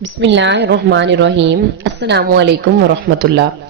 بسم اللہ الرحمن الرحیم۔ السلام علیکم ورحمۃ اللہ۔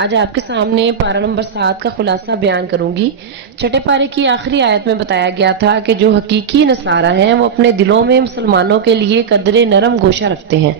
آج آپ کے سامنے پارہ نمبر 7 کا خلاصہ بیان کروں گی۔ چھٹے پارے کی آخری آیت میں بتایا گیا تھا کہ جو حقیقی نصارہ ہیں وہ اپنے دلوں میں مسلمانوں کے لیے قدر نرم گوشہ رکھتے ہیں،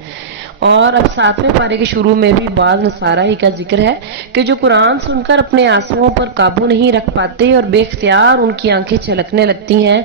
اور اب 7ویں پارے کے شروع میں بھی بعض نصارہ ہی کا ذکر ہے کہ جو قرآن سن کر اپنے آنسوؤں پر قابو نہیں رکھ پاتے اور بے اختیار ان کی آنکھیں چھلکنے لگتی ہیں۔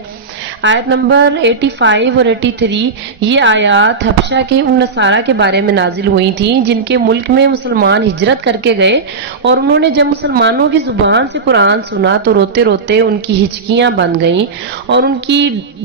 آیت نمبر 85 اور 83 یہ آیات حبشہ کے ان نصارہ کے بارے میں نازل ہوئی تھیں جن کے ملک میں مسلمان ہجرت کر کے گئے، اور انہوں نے جب مسلمانوں کی زبان سے قرآن سنا تو روتے روتے ان کی ہچکیاں بند گئیں اور ان کی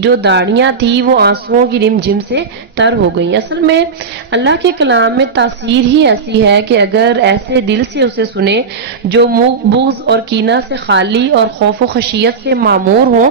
جو داڑیاں تھی وہ آنسوؤں کی رم جھم سے تر ہو گئیں۔ اصل میں اللہ کے کلام میں تاثیر ہی ایسی ہے کہ اگر ایسے دل سے اسے سنے جو بغض اور کینہ سے خالی اور خوف و خشیت سے معمور ہوں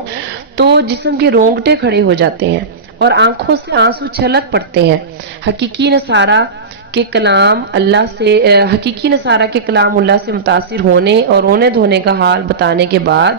تو جسم کے رونگٹے کھڑے ہو جاتے ہیں اور آنکھوں سے آنسو چھلک پڑتے ہیں۔ حقیقی نصارہ کے کلام اللہ سے متاثر ہونے اور رونے دھونے کا حال بتانے کے بعد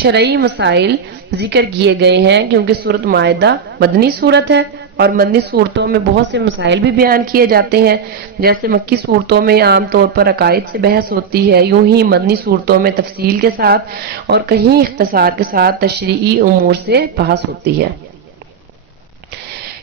شرعی مسائل ذکر کیے گئے ہیں، کیونکہ سورۃ مائدہ مدنی سورت ہے اور مدنی صورتوں میں بہت سے مسائل بھی بیان کیے جاتے ہیں۔ جیسے مکی صورتوں میں عام طور پر عقائد سے بحث ہوتی ہے، یوں ہی مدنی صورتوں میں تفصیل کے ساتھ اور کہیں اختصار کے ساتھ تشریعی امور سے بحث ہوتی ہے۔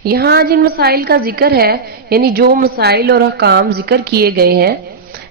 یہاں جن مسائل کا ذکر ہے، یعنی جو مسائل اور احکام ذکر کیے گئے ہیں،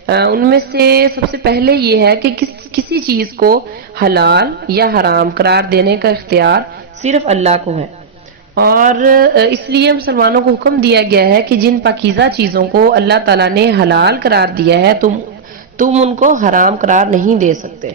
ان میں سے سب سے پہلے یہ ہے کہ کسی چیز کو حلال یا حرام قرار دینے کا اختیار صرف اللہ کو ہے، اور اس لیے مسلمانوں کو حکم دیا گیا ہے کہ جن پاکیزہ چیزوں کو اللہ تعالیٰ نے حلال قرار دیا ہے تم ان کو حرام قرار نہیں دے سکتے،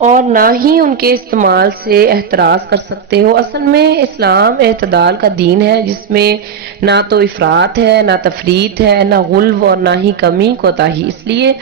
اور نہ ہی ان کے استعمال سے احتراز کر سکتے ہو۔ اصل میں اسلام اعتدال کا دین ہے، جس میں نہ تو افراط ہے، نہ تفریط ہے، نہ غلو اور نہ ہی کمی کوتاہی۔ اس لیے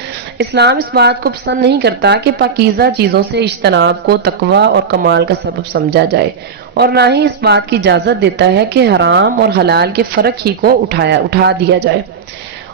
اسلام اس بات کو پسند نہیں کرتا کہ پاکیزہ چیزوں سے اجتناب کو تقویٰ اور کمال کا سبب سمجھا جائے، اور نہ ہی اس بات کی اجازت دیتا ہے کہ حرام اور حلال کے فرق ہی کو اٹھا دیا جائے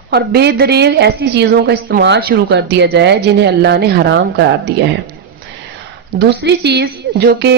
اور بے دریغ ایسی چیزوں کا استعمال شروع کر دیا جائے جنہیں اللہ نے حرام قرار دیا ہے۔ دوسری چیز جو کہ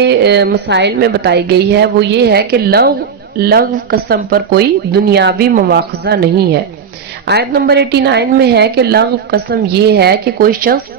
مسائل میں بتائی گئی ہے وہ یہ ہے کہ لغو قسم پر کوئی دنیاوی مواخذہ نہیں ہے۔ آیت نمبر 89 میں ہے کہ لغو قسم یہ ہے کہ کوئی شخص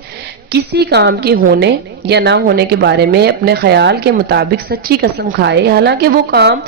کسی کام کے ہونے یا نہ ہونے کے بارے میں اپنے خیال کے مطابق سچی قسم کھائے، حالانکہ وہ کام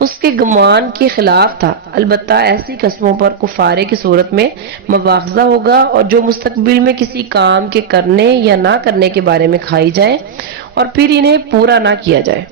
اس کے گمان کے خلاف تھا۔ البتہ ایسی قسموں پر کفارے کی صورت میں مواخذہ ہوگا، اور جو مستقبل میں کسی کام کے کرنے یا نہ کرنے کے بارے میں کھائی جائے اور پھر انہیں پورا نہ کیا جائے۔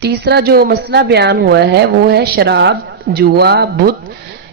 تیسرا جو مسئلہ بیان ہوا ہے وہ ہے شراب، جوا، بت۔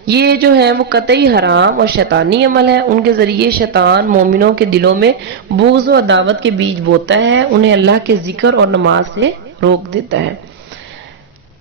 یہ جو ہے وہ قطعی حرام اور شیطانی عمل ہے۔ ان کے ذریعے شیطان مومنوں کے دلوں میں بغض و عداوت کے بیج بوتا ہے، انہیں اللہ کے ذکر اور نماز سے روک دیتا ہے۔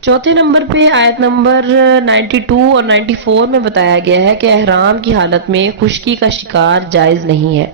چوتھے نمبر پہ آیت نمبر 92 اور 94 میں بتایا گیا ہے کہ احرام کی حالت میں خشکی کا شکار جائز نہیں ہے،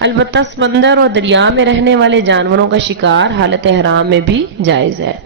البتہ سمندر اور دریا میں رہنے والے جانوروں کا شکار حالت احرام میں بھی جائز ہے۔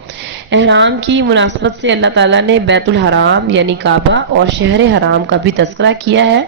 احرام کی مناسبت سے اللہ تعالیٰ نے بیت الحرام یعنی کعبہ اور شہر حرام کا بھی تذکرہ کیا ہے۔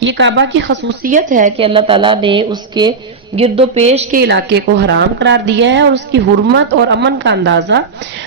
یہ کعبہ کی خصوصیت ہے کہ اللہ تعالیٰ نے اس کے گرد و پیش کے علاقے کو حرام قرار دیا ہے، اور اس کی حرمت اور امن کا اندازہ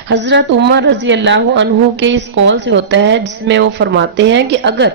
حضرت عمر رضی اللہ عنہ کے اس قول سے ہوتا ہے جس میں وہ فرماتے ہیں کہ اگر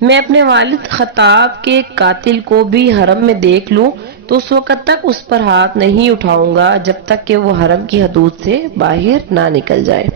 میں اپنے والد خطاب کے قاتل کو بھی حرم میں دیکھ لوں تو اس وقت تک اس پر ہاتھ نہیں اٹھاؤں گا جب تک کہ وہ حرم کی حدود سے باہر نہ نکل جائے۔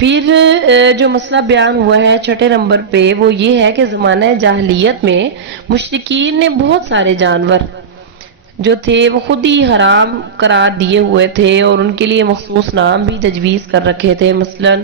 پھر جو مسئلہ بیان ہوا ہے چھٹے نمبر پہ وہ یہ ہے کہ زمانہ جاہلیت میں مشرکین نے بہت سارے جانور جو تھے وہ خود ہی حرام قرار دیے ہوئے تھے اور ان کے لیے مخصوص نام بھی تجویز کر رکھے تھے، مثلاً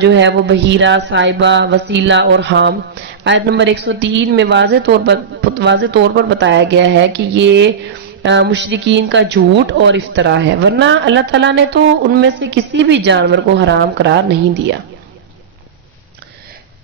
جو ہے وہ بحیرہ، صائبہ، وسیلہ اور حام۔ آیت نمبر 103 میں واضح طور پر بتایا گیا ہے کہ یہ مشرکین کا جھوٹ اور افطرا ہے، ورنہ اللہ تعالیٰ نے تو ان میں سے کسی بھی جانور کو حرام قرار نہیں دیا۔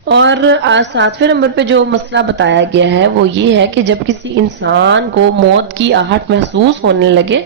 اور 7ویں نمبر پہ جو مسئلہ بتایا گیا ہے وہ یہ ہے کہ جب کسی انسان کو موت کی آہٹ محسوس ہونے لگے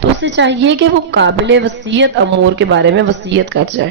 تو اسے چاہیے کہ وہ قابل وصیت امور کے بارے میں وصیت کر جائے.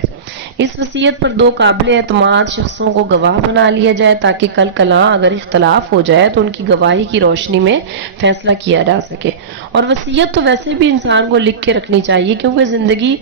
اس وصیت پر 2 قابل اعتماد شخصوں کو گواہ بنا لیا جائے تاکہ کل کلاں اگر اختلاف ہو جائے تو ان کی گواہی کی روشنی میں فیصلہ کیا جا سکے. اور وصیت تو ویسے بھی انسان کو لکھ کے رکھنی چاہیے کیونکہ زندگی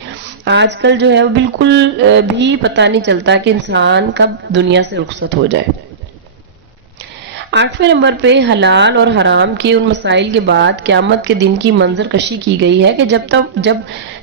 آج کل جو ہے وہ بالکل بھی پتہ نہیں چلتا کہ انسان کب دنیا سے رخصت ہو جائے. 8ویں نمبر پہ حلال اور حرام کے ان مسائل کے بعد قیامت کے دن کی منظر کشی کی گئی ہے کہ جب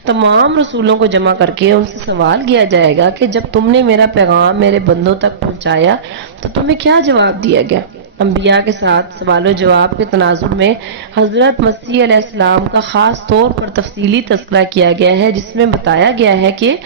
تمام رسولوں کو جمع کر کے ان سے سوال کیا جائے گا کہ جب تم نے میرا پیغام میرے بندوں تک پہنچایا تو تمہیں کیا جواب دیا گیا. انبیاء کے ساتھ سوال و جواب کے تناظر میں حضرت مسیح علیہ السلام کا خاص طور پر تفصیلی تذکرہ کیا گیا ہے جس میں بتایا گیا ہے کہ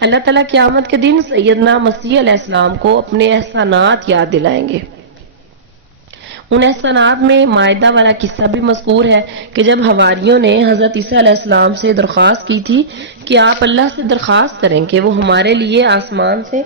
اللہ تعالیٰ قیامت کے دن سیدنا مسیح علیہ السلام کو اپنے احسانات یاد دلائیں گے. ان احسانات میں مائدہ والا قصہ بھی مذکور ہے کہ جب حواریوں نے حضرت عیسیٰ علیہ السلام سے درخواست کی تھی کہ آپ اللہ سے درخواست کریں کہ وہ ہمارے لیے آسمان سے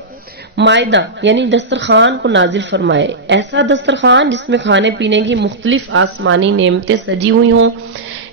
مائدہ یعنی دسترخوان کو نازل فرمائے، ایسا دسترخوان جس میں کھانے پینے کی مختلف آسمانی نعمتیں سجی ہوئی ہوں.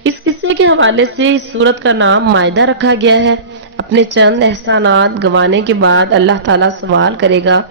اس قصے کے حوالے سے اس سورت کا نام مائدہ رکھا گیا ہے. اپنے چند احسانات گوانے کے بعد اللہ تعالیٰ سوال کرے گا،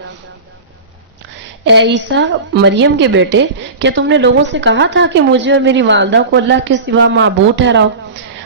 اے عیسیٰ مریم کے بیٹے، کیا تم نے لوگوں سے کہا تھا کہ مجھے اور میری والدہ کو اللہ کے سوا معبود ٹھہراؤ؟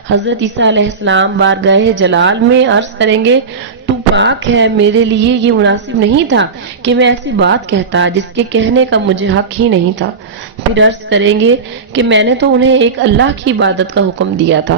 حضرت عیسیٰ علیہ السلام بارگاہ جلال میں عرض کریں گے، تو پاک ہے، میرے لیے یہ مناسب نہیں تھا کہ میں ایسی بات کہتا جس کے کہنے کا مجھے حق ہی نہیں تھا. پھر عرض کریں گے کہ میں نے تو انہیں ایک اللہ کی عبادت کا حکم دیا تھا،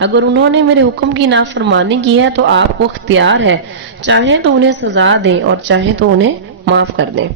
اگر انہوں نے میرے حکم کی نافرمانی کی ہے تو آپ کو اختیار ہے، چاہیں تو انہیں سزا دیں اور چاہیں تو انہیں معاف کر دیں.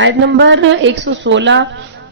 آیت نمبر 116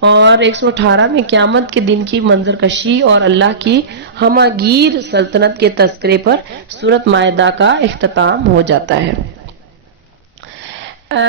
اور 118 میں قیامت کے دن کی منظر کشی اور اللہ کی ہماگیر سلطنت کے تذکرے پر سورت مائدہ کا اختتام ہو جاتا ہے.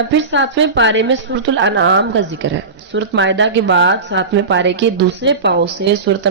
پھر 7ویں پارے میں سورت الانعام کا ذکر ہے. سورت مائدہ کے بعد 7ویں پارے کے دوسرے پاؤں سے سورت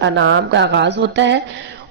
انعام کا آغاز ہوتا ہے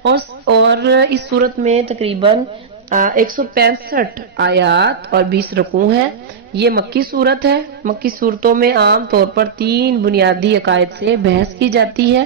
اور اس سورت میں تقریباً 165 آیات اور 20 رکوع ہیں. یہ مکی صورت ہے. مکی صورتوں میں عام طور پر 3 بنیادی عقائد سے بحث کی جاتی ہے،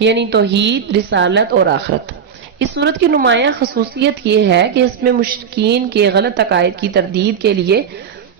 یعنی توحید، رسالت اور آخرت. اس صورت کی نمایاں خصوصیت یہ ہے کہ اس میں مشرکین کے غلط عقائد کی تردید کے لیے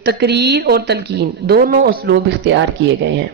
تقریر اور تلقین دونوں اسلوب اختیار کیے گئے ہیں.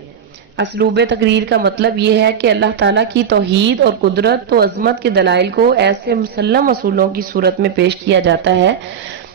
اسلوب تقریر کا مطلب یہ ہے کہ اللہ تعالیٰ کی توحید اور قدرت و عظمت کے دلائل کو ایسے مسلم اصولوں کی صورت میں پیش کیا جاتا ہے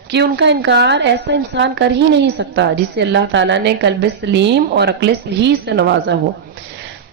کہ ان کا انکار ایسا انسان کر ہی نہیں سکتا جسے اللہ تعالیٰ نے قلب سلیم اور عقل صحیح سے نوازا ہو.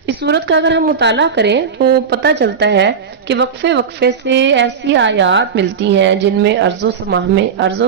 اس صورت کا اگر ہم مطالعہ کریں تو پتہ چلتا ہے کہ وقفے وقفے سے ایسی آیات ملتی ہیں جن میں ارض و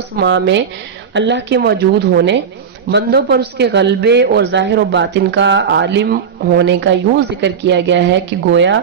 سماع میں اللہ کے موجود ہونے، بندوں پر اس کے غلبے اور ظاہر و باطن کا عالم ہونے کا یوں ذکر کیا گیا ہے کہ گویا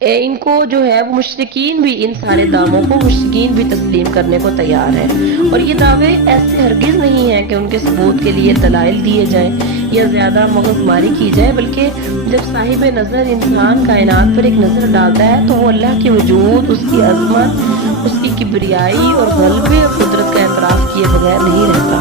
ان کو جو ہے وہ مشرکین بھی، ان سارے دعووں کو مشرکین بھی تسلیم کرنے کو تیار ہیں. اور یہ دعوے ایسے ہرگز نہیں ہیں کہ ان کے ثبوت کے لیے دلائل دیے جائیں یا زیادہ مغز ماری کی جائے، بلکہ جب صاحب نظر انسان کائنات پر ایک نظر ڈالتا ہے تو وہ اللہ کے وجود، اس کی عظمت، اس کی کبریائی اور غلبے اور قدرت کا اعتراف کیے بغیر نہیں رہتا.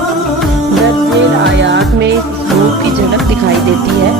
درسیل آیات میں اس اسلوب کی جھلک دکھائی دیتی ہے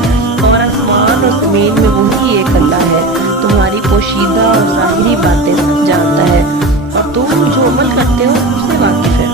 اور آسمان اور زمین میں وہی ایک اللہ ہے، تمہاری پوشیدہ اور ظاہری باتیں سب جانتا ہے اور تم جو عمل کرتے ہو اس سے واقف ہے،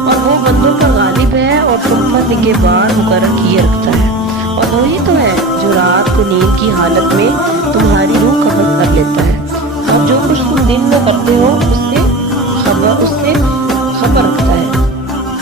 اور وہ بندوں پر غالب ہے اور تم پر نگہبان مقرر کیے رکھتا ہے. اور وہی تو ہے جو رات کو نیند کی حالت میں تمہاری روح قبض کر لیتا ہے اور جو کچھ تم دن میں کرتے ہو اس سے خبر رکھتا ہے.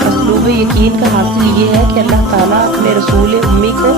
اسلوب یقین کا حاصل یہ ہے کہ اللہ تعالیٰ اپنے رسول امی کو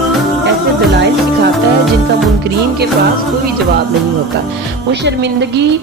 ایسے دلائل سکھاتا ہے جن کا منکرین کے پاس کوئی جواب نہیں ہوتا. وہ شرمندگی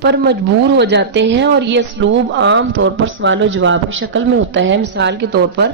پر مجبور ہو جاتے ہیں اور یہ اسلوب عام طور پر سوال و جواب کی شکل میں ہوتا ہے. مثال کے طور پر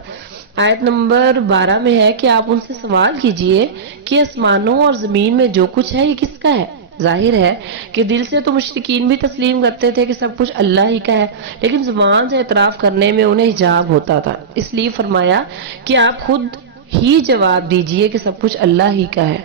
آیت نمبر 12 میں ہے کہ آپ ان سے سوال کیجئے کہ آسمانوں اور زمین میں جو کچھ ہے یہ کس کا ہے. ظاہر ہے کہ دل سے تو مشرکین بھی تسلیم کرتے تھے کہ سب کچھ اللہ ہی کا ہے، لیکن زبان سے اعتراف کرنے میں انہیں حجاب ہوتا تھا. اس لیے فرمایا کہ آپ خود ہی جواب دیجئے کہ سب کچھ اللہ ہی کا ہے.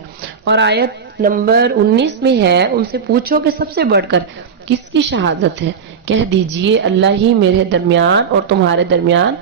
اور آیت نمبر 19 میں ہے، ان سے پوچھو کہ سب سے بڑھ کر کس کی شہادت ہے، کہہ دیجئے اللہ ہی میرے درمیان اور تمہارے درمیان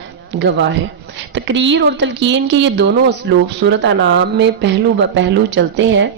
گواہ ہے۔ تقریر اور تلقین کے یہ دونوں اسلوب سورۃ انعام میں پہلو بہ پہلو چلتے ہیں۔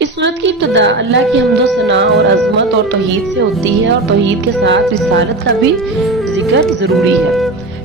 اس سورت کی ابتدا اللہ کی حمد و ثنا اور عظمت اور توحید سے ہوتی ہے، اور توحید کے ساتھ رسالت کا بھی ذکر ضروری ہے۔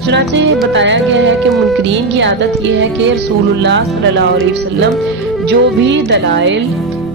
چنانچہ بتایا گیا ہے کہ منکرین کی عادت یہ ہے کہ رسول اللہ صلی اللہ علیہ وسلم جو بھی دلائل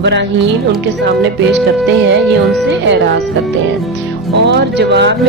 براہین ان کے سامنے پیش کرتے ہیں یہ ان سے اعراض کرتے ہیں، اور جواب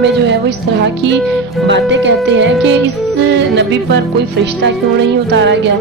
میں جو ہے وہ اس طرح کی باتیں کہتے ہیں کہ اس نبی پر کوئی فرشتہ کیوں نہیں اتارا گیا۔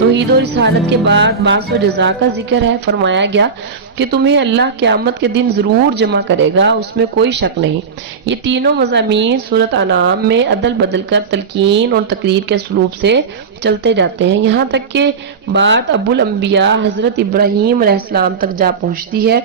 توحید و رسالت کے بعد بعث و جزا کا ذکر ہے۔ فرمایا گیا کہ تمہیں اللہ قیامت کے دن ضرور جمع کرے گا، اس میں کوئی شک نہیں۔ یہ تینوں مضامین سورۃ انعام میں عدل بدل کر تلقین اور تقریر کے اسلوب سے چلتے جاتے ہیں، یہاں تک کہ بات ابو الانبیاء حضرت ابراہیم علیہ السلام تک جا پہنچتی ہے۔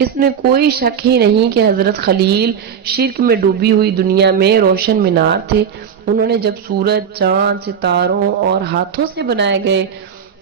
اس میں کوئی شک ہی نہیں کہ حضرت خلیل شرک میں ڈوبی ہوئی دنیا میں روشن مینار تھے۔ انہوں نے جب سورج، چاند، ستاروں اور ہاتھوں سے بنائے گئے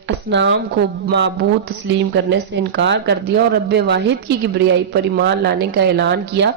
اصنام کو معبود تسلیم کرنے سے انکار کر دیا اور رب واحد کی کبریائی پر ایمان لانے کا اعلان کیا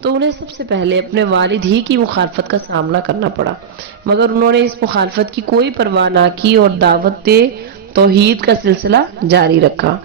تو انہیں سب سے پہلے اپنے والد ہی کی مخالفت کا سامنا کرنا پڑا، مگر انہوں نے اس مخالفت کی کوئی پرواہ نہ کی اور دعوت توحید کا سلسلہ جاری رکھا۔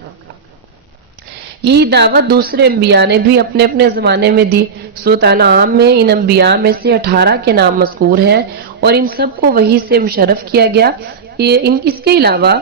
یہی دعوت دوسرے انبیاء نے بھی اپنے اپنے زمانے میں دی۔ سورۃ انعام میں ان انبیاء میں سے 18 کے نام مذکور ہیں اور ان سب کو وحی سے مشرف کیا گیا۔ اس کے علاوہ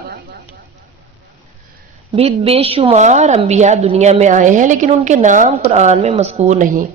بھی بے شمار انبیاء دنیا میں آئے ہیں لیکن ان کے نام قرآن میں مذکور نہیں۔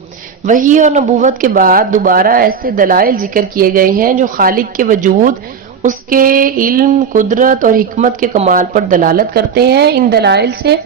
وحی اور نبوت کے بعد دوبارہ ایسے دلائل ذکر کیے گئے ہیں جو خالق کے وجود، اس کے علم، قدرت اور حکمت کے کمال پر دلالت کرتے ہیں۔ ان دلائل سے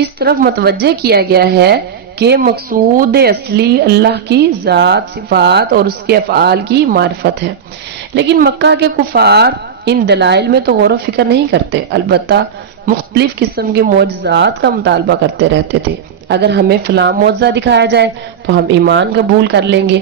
اس طرف متوجہ کیا گیا ہے کہ مقصود اصلی اللہ کی ذات، صفات اور اس کے افعال کی معرفت ہے، لیکن مکہ کے کفار ان دلائل میں تو غور و فکر نہیں کرتے، البتہ مختلف قسم کے معجزات کا مطالبہ کرتے رہتے تھے۔ اگر ہمیں فلاں معجزہ دکھایا جائے تو ہم ایمان قبول کر لیں گے،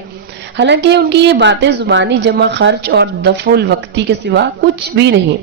حالانکہ ان کی یہ باتیں زبانی جمع خرچ اور دفع الوقتی کے سوا کچھ بھی نہیں۔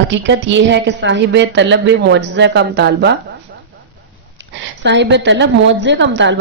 حقیقت یہ ہے کہ صاحب طلب معجزے کا مطالبہ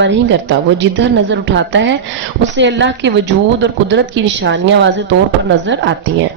نہیں کرتا، وہ جدھر نظر اٹھاتا ہے اسے اللہ کے وجود اور قدرت کی نشانیاں واضح طور پر نظر آتی ہیں،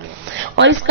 اور اس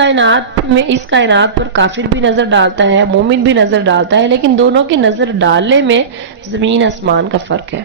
کائنات پر کافر بھی نظر ڈالتا ہے، مومن بھی نظر ڈالتا ہے، لیکن دونوں کی نظر ڈالنے میں زمین آسمان کا فرق ہے۔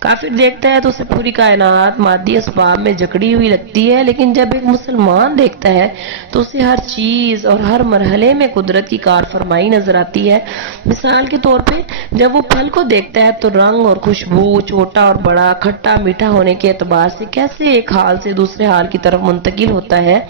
کافر دیکھتا ہے تو اسے پوری کائنات مادی اسباب میں جکڑی ہوئی لگتی ہے، لیکن جب ایک مسلمان دیکھتا ہے تو اسے ہر چیز اور ہر مرحلے میں قدرت کی کار فرمائی نظر آتی ہے۔ مثال کے طور پہ جب وہ پھل کو دیکھتا ہے تو رنگ اور خوشبو، چھوٹا اور بڑا، کھٹا میٹھا ہونے کے اعتبار سے کیسے ایک حال سے دوسرے حال کی طرف منتقل ہوتا ہے۔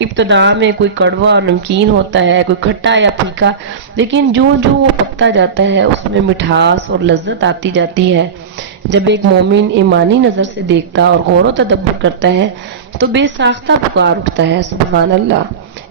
ابتدا میں کوئی کڑوا اور نمکین ہوتا ہے، کوئی کھٹا یا پھیکا، لیکن جو وہ پکتا جاتا ہے اس میں مٹھاس اور لذت آتی جاتی ہے۔ جب ایک مومن ایمانی نظر سے دیکھتا اور غور و تدبر کرتا ہے تو بے ساختہ پکار اٹھتا ہے، سبحان اللہ۔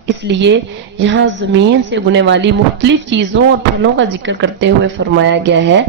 اس لیے یہاں زمین سے اگنے والی مختلف چیزوں اور پھلوں کا ذکر کرتے ہوئے فرمایا گیا ہے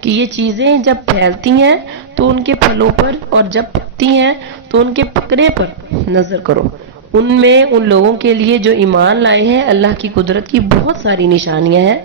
کہ یہ چیزیں جب پھیلتی ہیں تو ان کے پھلوں پر، اور جب پکتی ہیں تو ان کے پکنے پر نظر کرو۔ ان میں ان لوگوں کے لیے جو ایمان لائے ہیں اللہ کی قدرت کی بہت ساری نشانیاں ہیں۔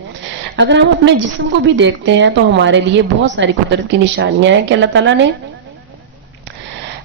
اگر ہم اپنے جسم کو بھی دیکھتے ہیں تو ہمارے لیے بہت ساری قدرت کی نشانیاں ہیں کہ اللہ تعالیٰ نے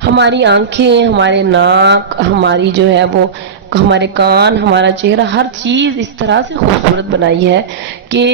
ہماری آنکھیں، ہمارے ناک، ہماری جو ہے وہ ہمارے کان، ہمارا چہرہ، ہر چیز اس طرح سے خوبصورت بنائی ہے کہ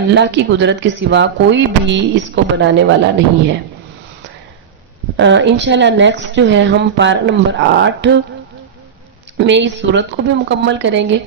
اللہ کی قدرت کے سوا کوئی بھی اس کو بنانے والا نہیں ہے۔ انشاءاللہ نیکسٹ جو ہے ہم پارہ نمبر 8 میں اس صورت کو بھی مکمل کریں گے،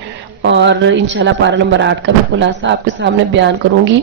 اور انشاءاللہ پارہ نمبر 8 کا بھی خلاصہ آپ کے سامنے بیان کروں گی۔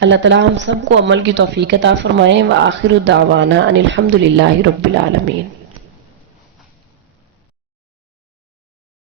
اللہ تعالی ہم سب کو عمل کی توفیق عطا فرمائے۔ وآخر دعوانا ان الحمدللہ رب العالمین۔